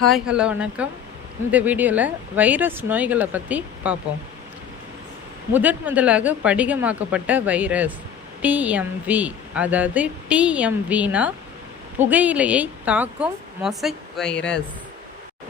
Hi hello வணக்கம். இந்த வீடியோவில் வைரஸ் நோய்களை பற்றி பார்ப்போம். முதலாக படிகமாக்கப்பட்ட வைரஸ் டிஎம்வி. அதாவது டிஎம்வினா புகையிலையை தாக்கும் மொசைக் வைரஸ்.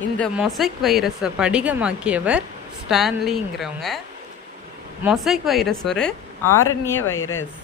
இந்த மொசைக் வைரஸை படிகமாக்கியவர் ஸ்டான்லிங்கிறவங்க. மொசைக் வைரஸ் ஒரு ஆர்என்ஏ வைரஸ்.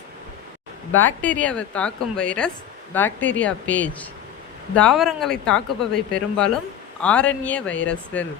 பாக்டீரியாவை தாக்கும் வைரஸ் பாக்டீரியா பேஜ். தாவரங்களை தாக்குபவை பெரும்பாலும் ஆர்என்ஏ வைரஸ்கள்.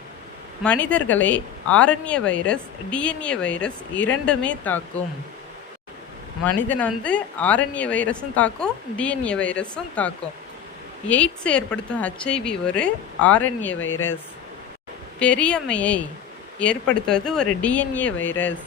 மனிதர்களை ஆர்என்ஏ வைரஸ் டிஎன்ஏ வைரஸ் இரண்டுமே தாக்கும். மனிதனை ஆர்என்ஏ வைரஸும் தாக்கும், டிஎன்ஏ வைரஸும் தாக்கும். எய்ட்ஸ் ஏற்படுத்தும் ஹெச்ஐவி ஒரு ஆர்என்ஏ வைரஸ். பெரியம்மையை ஏற்படுத்துவது ஒரு டிஎன்ஏ வைரஸ்.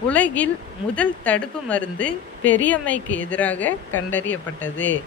உலகில் முதல் தடுப்பு மருந்து பெரியம்மைக்கு எதிராக கண்டறியப்பட்டது.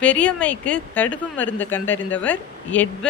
பெரியம்மைக்கு தடுப்பு மருந்து கண்டறிந்தவர் எட்வர்ட்